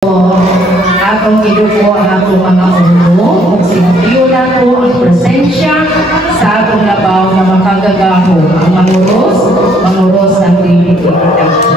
Atong idupo ang atong mga ulo, sinatiyo na po ang presensya sa atong labaw na makagagaho ang manguros ng Trinity Production.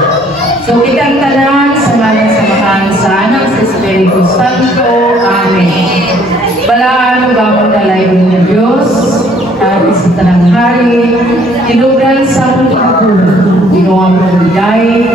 So kitang tanan sa malang samahan sa anak sa Espiritu Santo. Amen. Balaan mo ba ang dalay ng Diyos at sa tanang hari, tinugan sa mga ako, ginoang pagbiday.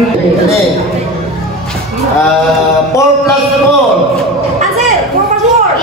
4 plus 4. Answer! 4 plus 4!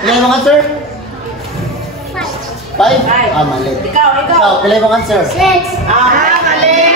Pilay mong answer? 5? Ah, mali. Ikaw. Pilay mong answer? 6! Mali!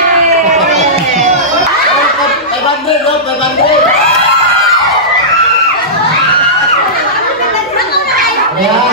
500, no? 500. Ayan.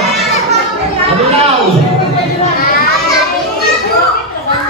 Abinaw.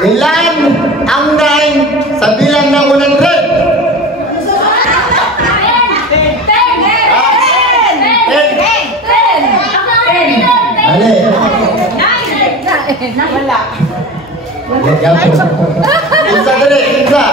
Ilan ang 9 sa bilang ng 100? 10. Mali. Wala. Isa dali, isa.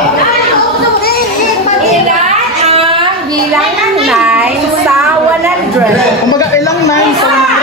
Ilan ang bilang ng 9 sa 100? Kumaga ilang 9 sa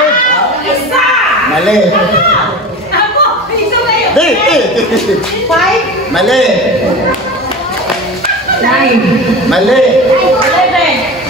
100? Isa! Mali. Ako! Isa ba yun? 5? Mali. 9. Mali.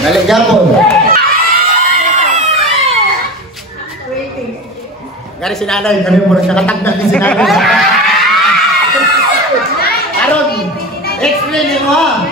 11? Mali gapon. Gari si nanay, kami mo nakatagdag din si nanay. Aron, explain mo ha.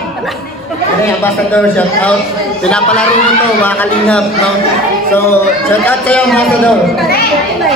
Ano yung ambassador, shout out. Pinapalaro mo to, mga kalingap. No? So, shout out kayo mga ambassador.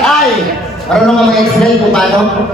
Ay, marunong ka mag-explain kung paano?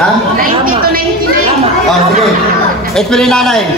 Ha? 90 to 99. Oh, sige. Explain nanay.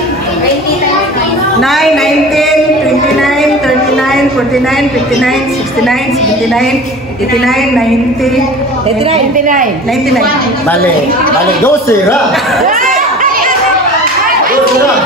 9, 19, 29, 39, 49, 59, 69, 79, 89, 90, 99. Bale, 12 ha? 12 ha?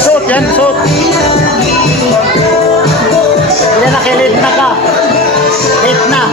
Suot yan, suot. Ilan na kilit na ka? 8 na.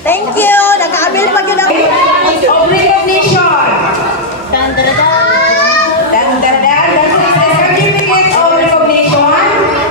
Thank you! Nag-aabil pa yun ako. Of recognition. The certificate of recognition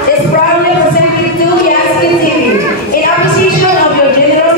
is proudly presented to Yaskin TV in appreciation of your generous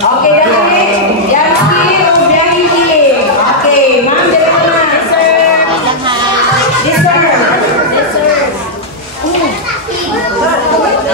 Okay, that's it. Yaskin of Yaskin TV. Okay, ma'am, deserve.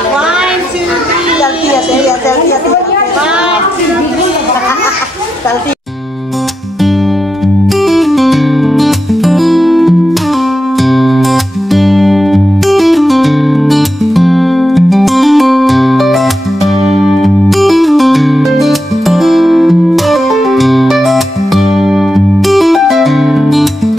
1, 2, 3. Talti. 1, 2, 3. Talti.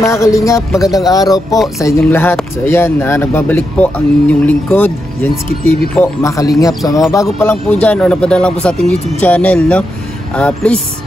Mga kalingap, magandang araw po sa inyong lahat. So ayan, nagbabalik po ang inyong lingkod, Yansky TV po, mga kalingap. So mga bago pa lang po dyan o napadala lang po sa ating YouTube channel, no? Please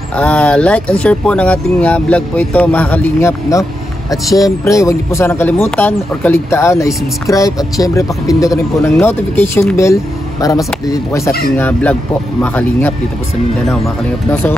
like and share po ng ating vlog po ito, mga kalingap, no? At syempre, huwag niyo po sanang kalimutan or kaligtaan na i-subscribe at syempre pakipindot rin po ng notification bell para mas updated po kayo sa ating vlog po, mga kalingap, dito po sa Mindanao, mga kalingap, no? So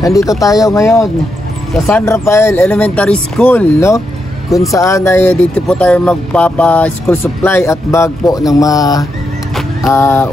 nandito tayo ngayon sa San Rafael Elementary School, no? Kung saan ay dito po tayo magpapa school supply at bag po ng mga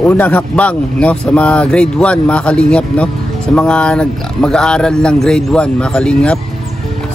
unang hakbang, no? Sa mga grade 1, mga kalingap, no? Sa mga mag-aaral ng grade 1, mga kalingap.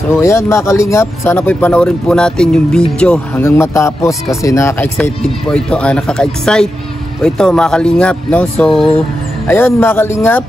So ayan mga kalingap, sana po ipanoorin po natin yung video hanggang matapos kasi nakaka-excited po ito, nakaka-excite po ito mga kalingap, no? So ayun mga kalingap,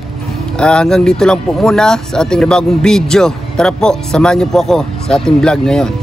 hanggang dito lang po muna sa ating bagong video. Tara po, samahan niyo po ako sa ating vlog ngayon.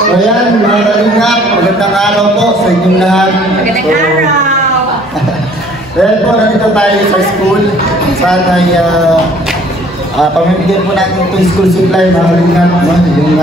So ayan mga kalingap, magandang araw po sa inyong lahat. Magandang araw! Ayan po, nandito tayo sa school. Sana ay pamimigyan po natin itong school supply mga kalingap, no? Yung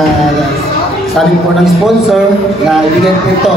sabi po ng sponsor na ibigyan po ito.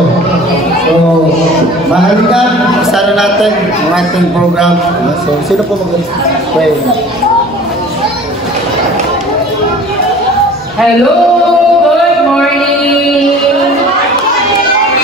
So mga kalingap, sana natin ang ating program, no? So sino po mag-explain? Hello, good morning.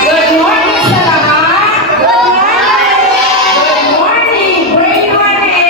Good morning sa lahat. Good morning, grade 1A.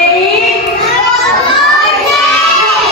Good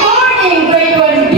morning, grade 1B.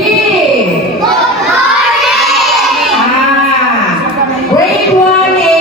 Grade 1A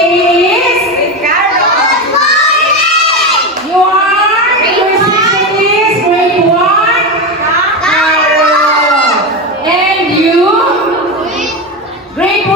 is you are. Your section is grade 1. And you? Grade 1?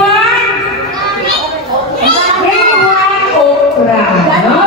Grade 1 okra, no?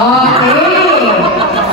Okay.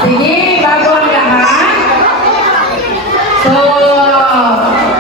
Sige, bago ang lahat. So,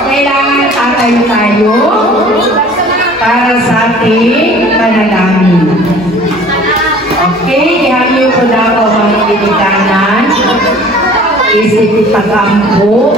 kailangan tatayo tayo para sa ating panalangin. Okay, ihanyo ko na ako mga pinitanan. Isip ipag-ampo.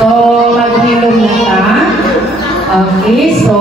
So, maghilom na ka. Okay, so,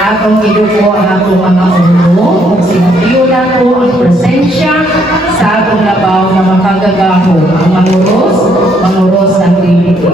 atong idupo ang atong mga ulo. Sintiyo na po ang presensya sa atong labaw na makagagaho. Ang manguros ng Trinity.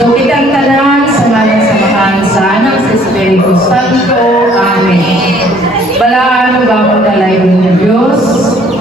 So, kitang tanan sa ngalan sa samahan sa Espiritu Santo. Amen. Balaan ba mo dalay ng Diyos?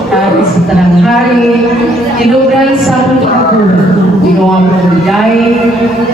At sa tanang hari, tinugan sa mong kapulo. Ginawa mo ng bigay,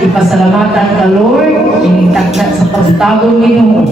ipasalamatan ka Lord, initakdat sa pagtagong Ginoo.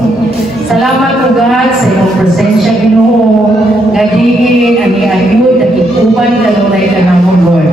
Salamat po God sa iyong presensya Ginoo, nadiin ang iayod at ituban kanunay ka ng Lord.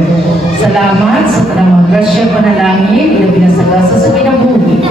Salamat sa tanang grasya panalangin, na pinasagasa sa kinabuhi.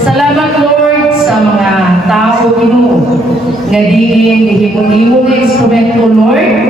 Salamat Lord sa mga tao Ginoo, nadiin, dihimong-himong na instrumento Lord,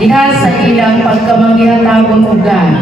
diha sa ilang pagkamanggihatagong ugan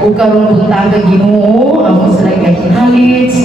o karong buntaga Ginoo ang usalay kakinhalits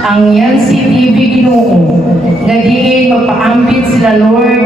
ang yan si TV Ginoo nga diin magpaambit sila Lord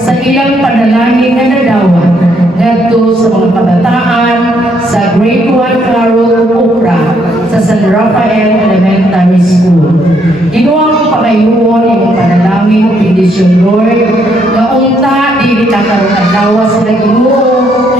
sa ilang panalangin na nadawan ngadto sa mga kabataan sa grade 1 Carol Okra sa San Rafael Elementary School. Ginoo ang pangayuon imong panalangin o bendisyon Lord nga unta dili na karon adlaw sila Ginoo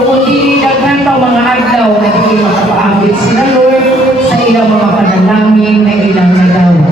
kundi daghan pa mga adlaw na dili makapaambit sila Lord sa ilang mga panalangin na ilang nagawa.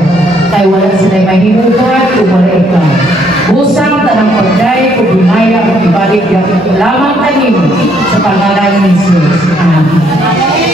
Kay wala sila mahinugat kung wala ikaw. Busang tanang pagday kung binaya at ibalik yakit lamang kanino sa pangalan ni Jesus. Amen.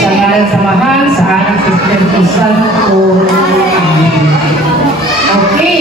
Sa ngalan samahan sa anak sa Espiritu Santo. Amen. Okay,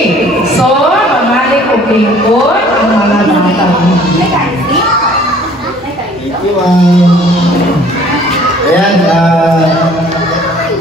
so mamalik o lingkod ang mga bata. Ayan,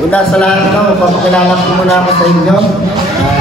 una sa lahat ito, magpapakilala ko muna ako sa inyo.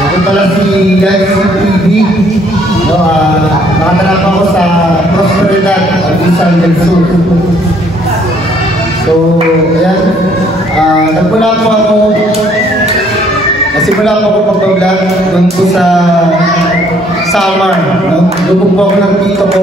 Ito pala si Guys TV. Nakatanap ako sa Prosperidad Agusan del Sur. So, ayan, nagmula po ako, nasimula po ako pag-vlog doon po sa Samar, no? Lubog po ako ng tito ko,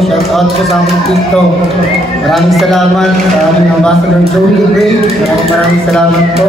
shout out po sa aming tito. Maraming salamat sa aming Ambassador Joey Ray, maraming salamat po.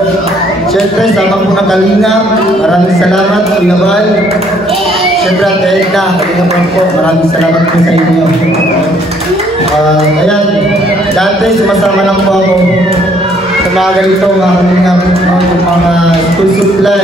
Siyempre, sama po ng Kalingap, maraming salamat, Kuya Bal. Siyempre, at Edna, Kalingap po, maraming salamat po sa inyo. Ayan, dati sumasama lang po ako sa mga ganito, mga Kalingap, yung mga school supply.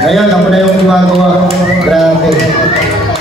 Ngayon, ako na yung gumagawa. Grabe.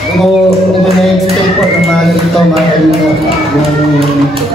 Hindi ko na-expect po ng mga ganito, mga Kalingap. Yung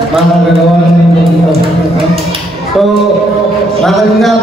mga gagawa ng ganito. So, mga Kalingap,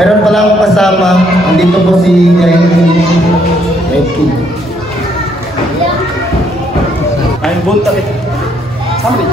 meron pala akong kasama. Andito po si Greg. May buntag ito. Sama rin.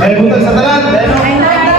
May buntag sa talan.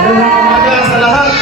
Umaga sa lahat.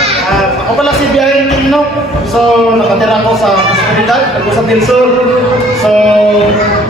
Ako pala si Biyahin Nino. So, nakatira ko sa hospitalidad. Nag-usap din sur. So,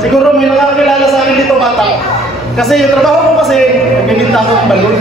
siguro may nakakilala sa akin dito bata. Kasi yung trabaho ko kasi, nagbibinta ako ng balon.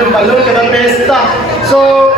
Yung balon, kada pesta. So,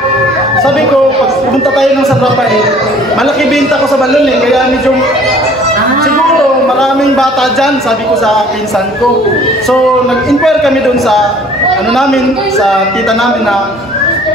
sabi ko, pag pumunta tayo ng San Rafael, malaki binta ko sa balon eh. Kaya medyo, siguro maraming bata dyan, sabi ko sa pinsan ko. So, nag-inquire kami dun sa, sa tita namin na,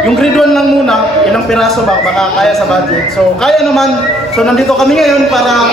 yung grade 1 lang muna, ilang piraso ba, baka kaya sa budget. So, kaya naman. So, nandito kami ngayon para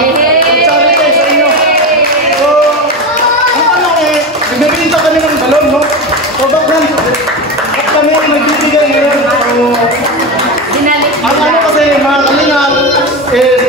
charity sa inyo. So, nagbibinta kami ng balon, no? So, bakit kami nagbibigay ngayon? So, ang kasi, mga kalingal,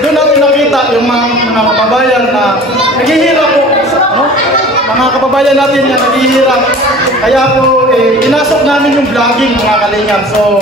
doon natin nakita yung mga kababayan na naghihirap po, no? Mga kababayan natin na naghihirap. Kaya po, inasok namin yung vlogging, mga kalingal. So,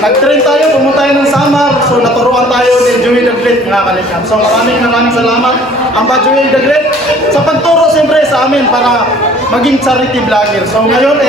nag-train tayo, pumunta tayo ng Samar. So, naturuan tayo ni Joey the Great, mga kalingal. So, maraming salamat ang Joey the Great sa pagturo siyempre sa amin para maging charity vlogger. So, ngayon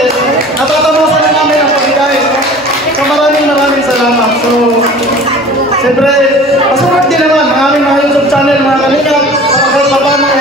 natatamasan na namin ang pagkigay. So, maraming salamat. So, siyempre, pasulat din naman ang aming mga YouTube channel, mga kalingal. Kahit paano,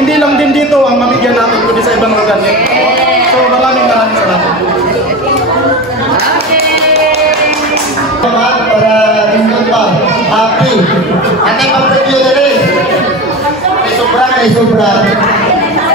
hindi lang din dito ang mamigyan natin, kundi sa ibang lugar. So, maraming salamat. Para ringan pa, happy. At ay pag-review na rin. Ay sobra.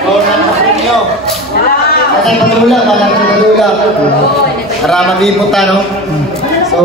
O, naman nyo. At ay patulak, para mag-iputa, no? So,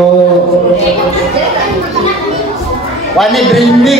one bring me.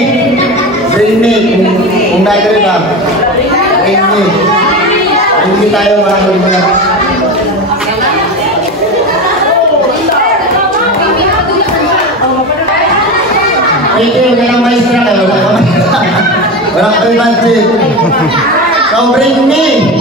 Kung nagre ba? Bring me. Hindi tayo mga kalingal. Ito yung maestra kayo. Walang kayo budget. So bring me.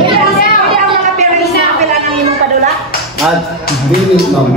At bilis mo.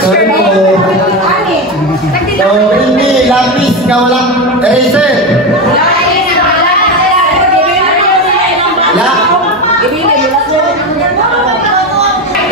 Sorry po. So bring me lapis na walang eraser.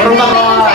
Puro ka mga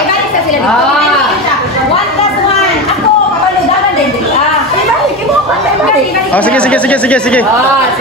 sige.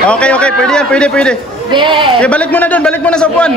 Okay, pwede. Okay, balik mo na sa upuan.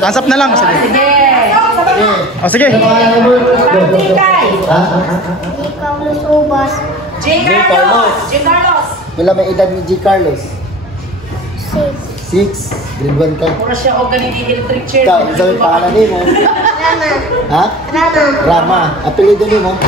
Ansap na lang. Sige. G. Carlos. Wala may edad ni G. Carlos? 6. Grade 1 ka. Mura siya o ganito electric chair. Ikaw, isa yung pangalan ni mo? Ha? Rama. Apelido ni mo?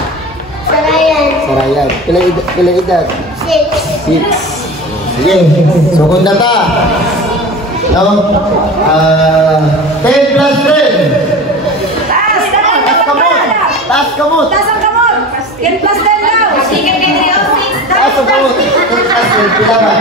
Sarayan. Pila edad? 6. Sige. Sugod na ta. No? 10 plus 10. Taas kamot. 10 plus 10 daw. Taas kamot. 10 plus 10. Pila ba?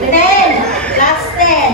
10 plus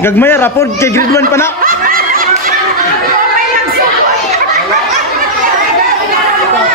10. Gagmay, rapod kay grade 1 pa na.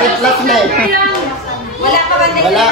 10 plus 10. Wala pa ba? Wala.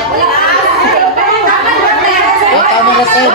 Tama na 10.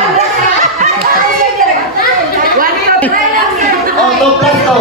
Oh, 2 plus 2.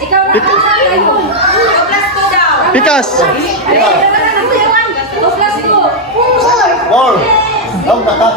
Ikaw na. 2 plus 2 daw. Pikas. 2 plus 2. 4. Long nakat.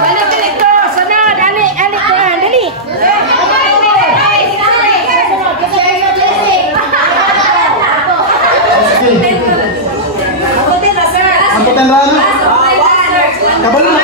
Balik dito. Sunod. Dali. Ang potendano. Kabalo na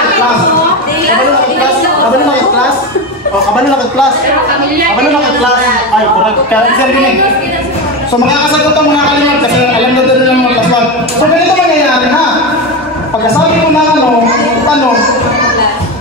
class. Ay, correct. Kaya exam din. So makakasagot ang mga kalingal kasi alam na din ng mga class 1. So ganito mangyayari ha. Pagkasabi ko na tanong,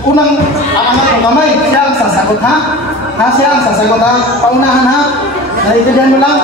unang aangat ng kamay, siya ang sasagot ha. Siya ang sasagot ha. Paunahan ha. Naiintindihan mo lang.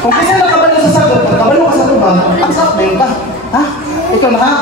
Kung kasi nakabalo sa sagot, kabalo ka sa tubang, ansap na yun ka. Ha? Ikaw na ha?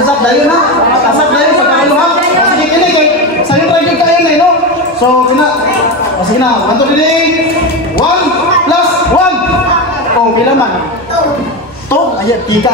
Ansap na yun ha? Ansap na yun sa kabalo ha? Sige kinig eh. Sa'yo tayo yung kaya na eh no? So, sige na. 1, 2, 3, 1 plus 1. Oh, bilang man. To, ayan, tika.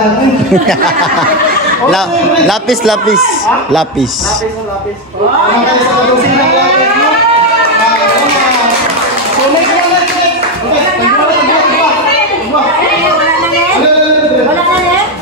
Lapis. Lapis. Lapis. Ano kayo sa kalusin ng lapis, no? Sulit ka lang,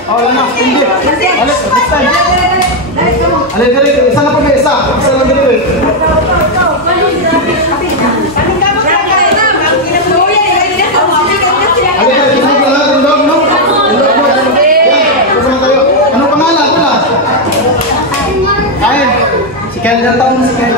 wala na, hindi. Alis, next time. Alis, isa na pa ba isa? Isa lang dito eh. Anong pangalan? Kain. Si Ken, ilang taon si Ken?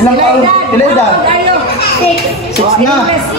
Ilang taon? Ilang edad? 6 na.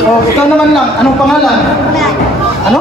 Oh, ikaw naman lang. Anong pangalan? Ano?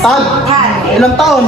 Tad. Ilang taon?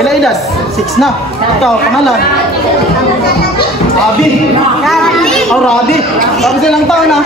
Ilang edad? 6 na. Ikaw, pangalan? Rabi. Oh, Rabi. Tapos ilang taon na?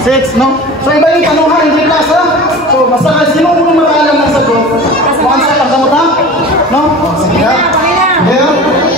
6, no? So iba yung tanungan, hindi class, ha? So basta sino kung makaalam ng sagot, once na pagkamot, ha? No? Sige, ha?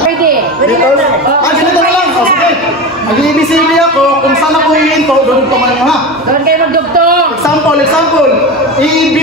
Ready? Ganito na lang. O, sige. Mag-ibisili ako kung saan ako hihinto, doon ito man, ha? Doon kayo magdugtong. Example. E-B.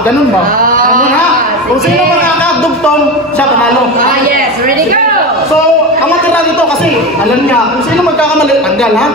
Ganun ba? Ganun, ha? Kung sino makakadugtong, siya panalo. Yes. Ready, go! So, ang matira dito kasi, alam niya, kung sino magkakamali, tanggal, ha?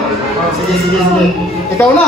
Sige. Ikaw na.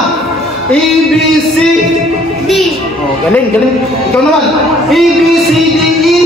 A, B, C, D. Oh, galing. Ikaw naman. A, B, C, D, E.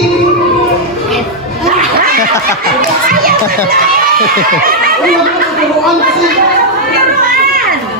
Ay, magtuturuan kasi.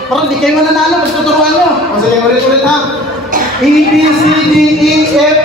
Parang di kayo mananalo, mas tuturuan nyo. O, sige, ulit, ha? A, B, C, D, E, F,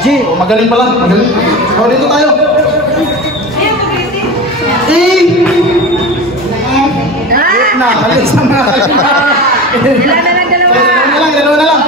G. O, magaling pala, magaling. O, dito tayo. E. Na, alis na mga kalima. Dalawa na lang.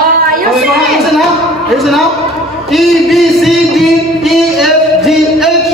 Ayusin na. E, B, C, D, E, F, G, H.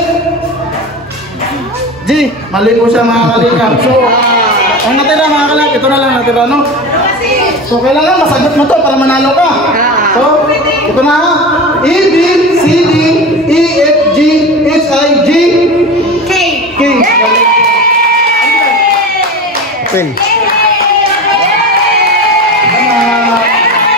G. Mali po siya mga kalima. So, ang natira mga kalima, ito na lang natira, no? So, kailangan masagot mo to para manalo ka. So, ito na ha. E, B, C, D, E, F, G, H, I, G, K. Apel.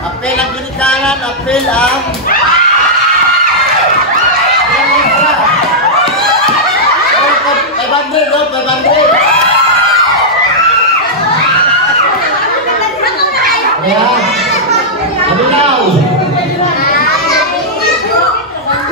Apel ang ginikanan, apel ang...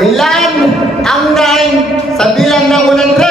Ilan ang 9 sa bilang ng 100?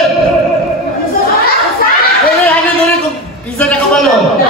Ano kung isa na kabalo? 10.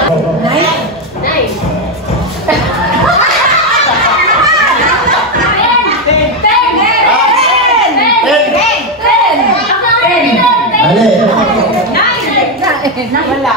Wala.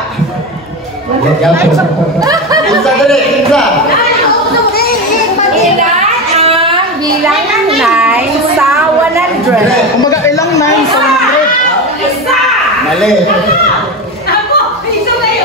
Isa dali, isa. Ilan ang 9 sa 100? Kumbaga, ilang 9 sa 100? Isa! Mali. Ako! Isa ba yun?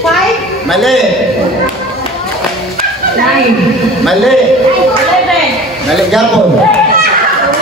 5? Mali. 9. Mali. 11. Mali, Japon.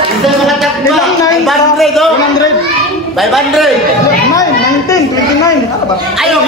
Isa mga takba. Ilang 9 sa 500. 100? 500. 9, 19, 29. Ano ba? Ayaw,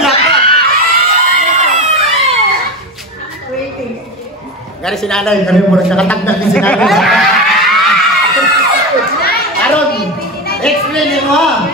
ka. Gari si nanay, gari mo rin nakatagdag din si nanay. Aron, explain mo ha.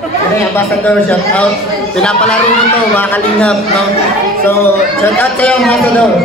Gari, ambassador, shout out. Pinapalaro mo ito, mga kalingap. No? So, shout out sa'yo, ambassador.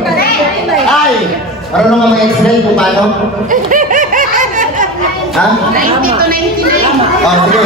Ay, marunong ka mag-explain kung paano? Ha? 90 to 99. Oh, sige.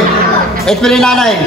Explain nanay.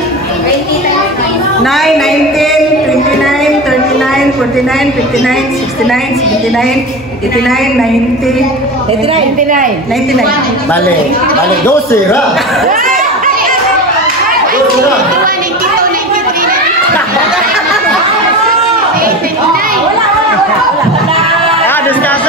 9, 19, 29, 39, 49, 59, 69, 79, 89, 90, 99. Bale, 12 ra. 12 ra. Discuss.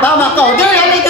Tama ka. Dili.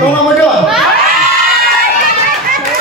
Tunga mo doon.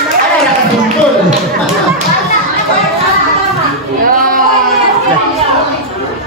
Ay, nakasumpol.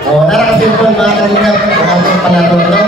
Oh, nakasumpol. ibon mga kalingap. Maraming palaro, no?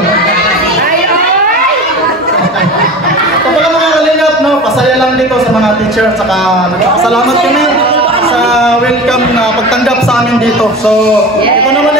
So mga kalingap, no, pasaya lang dito sa mga teacher, saka salamat kami sa welcome na pagtanggap sa amin dito. So, ito naman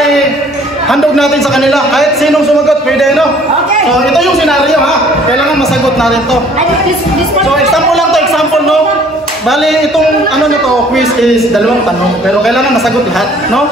handog natin sa kanila. Kahit sinong sumagot, pwede, no? So, ito yung senaryo, ha? Kailangan masagot na rin to. So, example lang to, example, no? Bali, itong ano na to, quiz is 2 tanong, pero kailangan masagot lahat, no?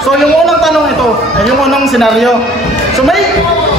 So, yung unang tanong ito, yung unang senaryo. So, may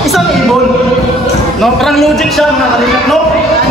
isang ibon, no? Parang logic siya, mga kalingap, no?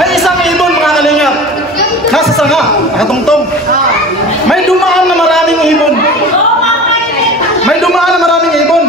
May isang ibon, mga kalingap, nasa sanga, nakatungtong. May dumaan na maraming ibon. May dumaan na maraming ibon.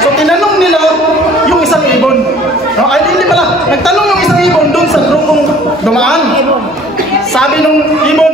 So, tinanong nila yung isang ibon. No? Ay, hindi pala. Nagtanong yung isang ibon dun sa grupong dumaan. Sabi nung ibon,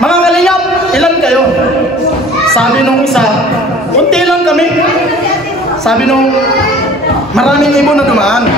mga kalingap, ilan kayo? Sabi nung isa, unti lang kami. Sabi nung maraming ibon na dumaan.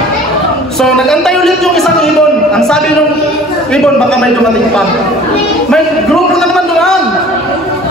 So, nag-antay ulit yung isang ibon. Ang sabi nung ibon, baka may dumating pa. May grupo na naman dumaan.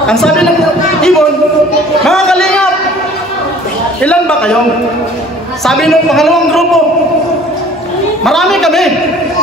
Ang sabi ng ibon, mga kalingap, ilan ba kayo? Sabi nung pangalawang grupo, marami kami.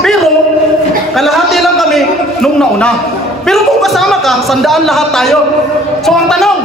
Pero, kalahati lang kami nung nauna. Pero kung kasama ka, 100 lahat tayo. So, ang tanong,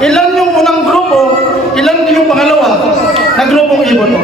ilan yung unang grupo, ilan yung pangalawa na grupong ibon mo?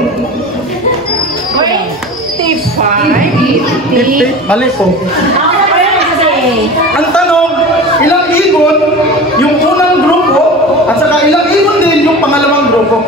50. Mali po. Ang tanong, ilang ibon yung unang grupo at saka ilang ibon din yung pangalawang grupo?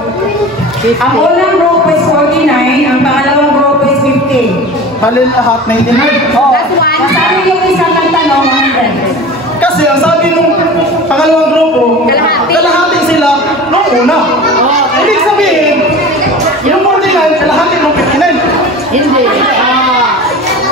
Ang unang group is 49, ang pangalawang group is 50. Bali lahat 99. Oh, sabi yung isang nagtanong, 100. Kasi ang sabi nung pangalawang grupo, kalahati sila nung una. Ibig sabihin, yung 49, kalahati nung 59. Hindi.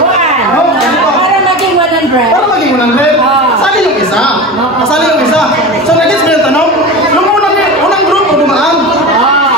Para maging 100. Para maging 100. Kasali yung isa. Kasali yung isa. So, nagis mo yung tanong, yung unang grupo dumaan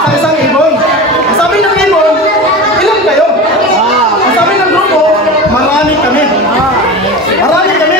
sa isang ibon. Ang sabi ng ibon, ilan kayo? Ang sabi ng grupo, marami kami. Marami kami.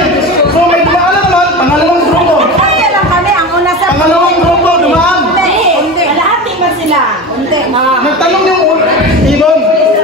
So, may dumaan naman, pangalawang grupo. Kaya lang kami, ang una sa... Pangalawang grupo dumaan. Hindi. Kalahati man sila. Hindi. Nagtanong yung ibon,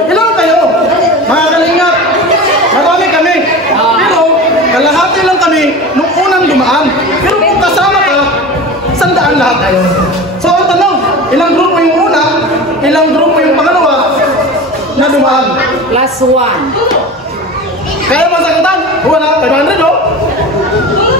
ilan kayo? Mga kalingap, marami kami. Pero, kalahati lang kami nung unang dumaan. Pero kung kasama ka, 100 lahat tayo. So, ang tanong, ilang grupo yung una, ilang grupo yung pangalawa na dumaan? Plus 1. Kaya masagutan? Wala, 500, no?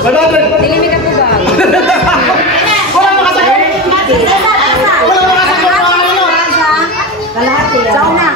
500. Dilimit ako ba? Wala makasagot. Wala makasagot. Kalahati. Sa una.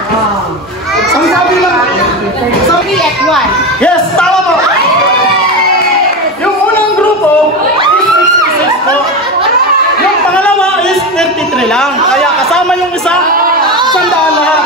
Ang sabi lang, sabi at 1. yes, tama po. Yung unang grupo is 66 po. Yung pangalawa is 33 lang. Kaya kasama yung isa, 100 lahat.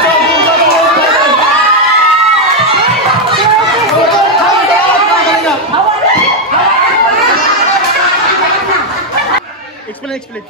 Explain.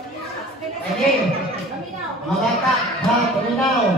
Okay. Mga bata, ha, paminaw.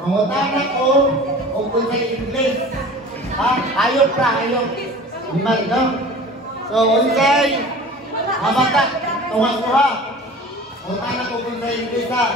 Mangutana ko kung sa English. Ha, ayok pra, ayok. Iman, no? So, unsay, mga bata, tuha-tuha. Mangutana ko kung sa English, ha.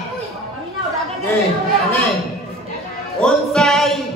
Okay, ano? Unsay,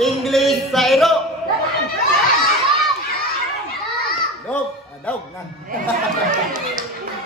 English sa iro. Dog, dog na.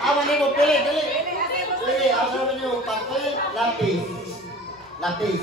Awan mo, pili, dali. Pili, awan mo, papel, lapis. Lapis.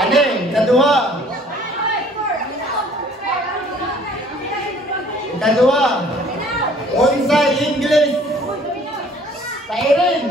Ano, kadua. Kadua. Unsa English? Tairin.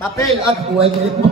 Papel at buhay dili mo.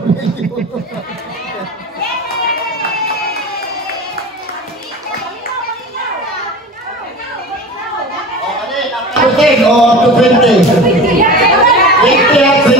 Okay, go up to 20. 20 at 20.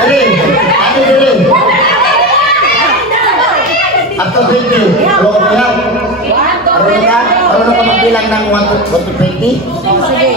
Dali, ano dali? Up to 20. Go up to yan. Marunong ka magbilang ng 1 to 20?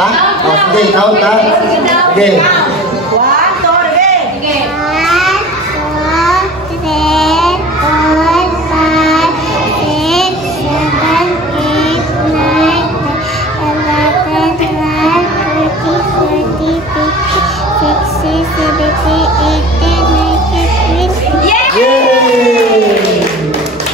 Ha? O, sige, count ha. Sige. 1, 2, 3.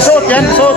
Suot yan, suot.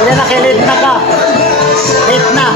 Hindi na kilit na ka. Hit na.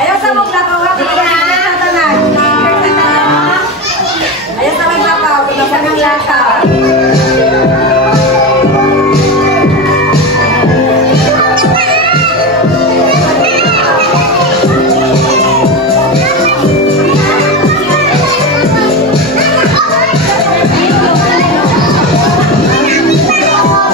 Ayaw sa maglapaw ha, ayaw sa maglapaw, ayaw sa maglapaw.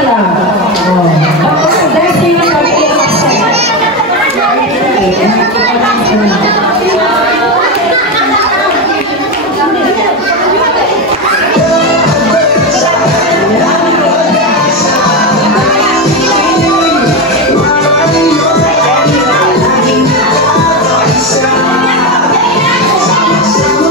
pala. Oh. Dahil sila mag-iwas.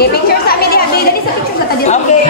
Okay, picture sa amin diha. Dali sa picture sa tadi. Okay,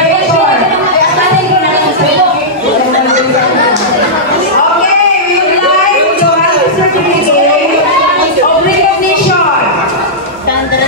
we would like to have a certificate of recognition. That's the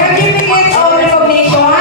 certificate of recognition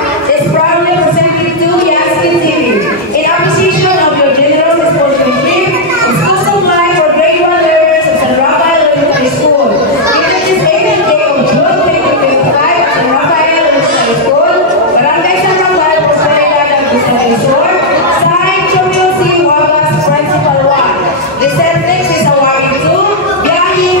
is proudly presented to Yaskin TV in appreciation of your generous sponsorship of school supply for grade 1 learners of San Rafael Elementary School. Given this 8th day of June 2025, San Rafael Elementary School, Barangay San Rafael, Prosperidad, Business Resort, signed Chomil C. Wagas, Principal 1. The certificate is awarded to Biyahing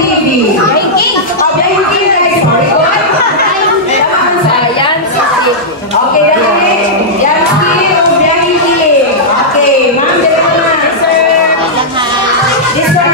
TV. Biyahing TV, sorry, God. Okay, dali. Yaski o Biyahing TV. Okay, ma'am, dito na. Yes, sir.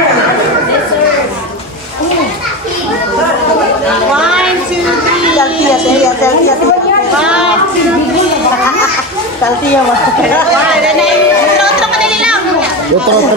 Utro.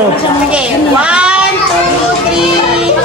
Okay, 1, 2, 3.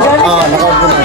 Ah, nakapunta.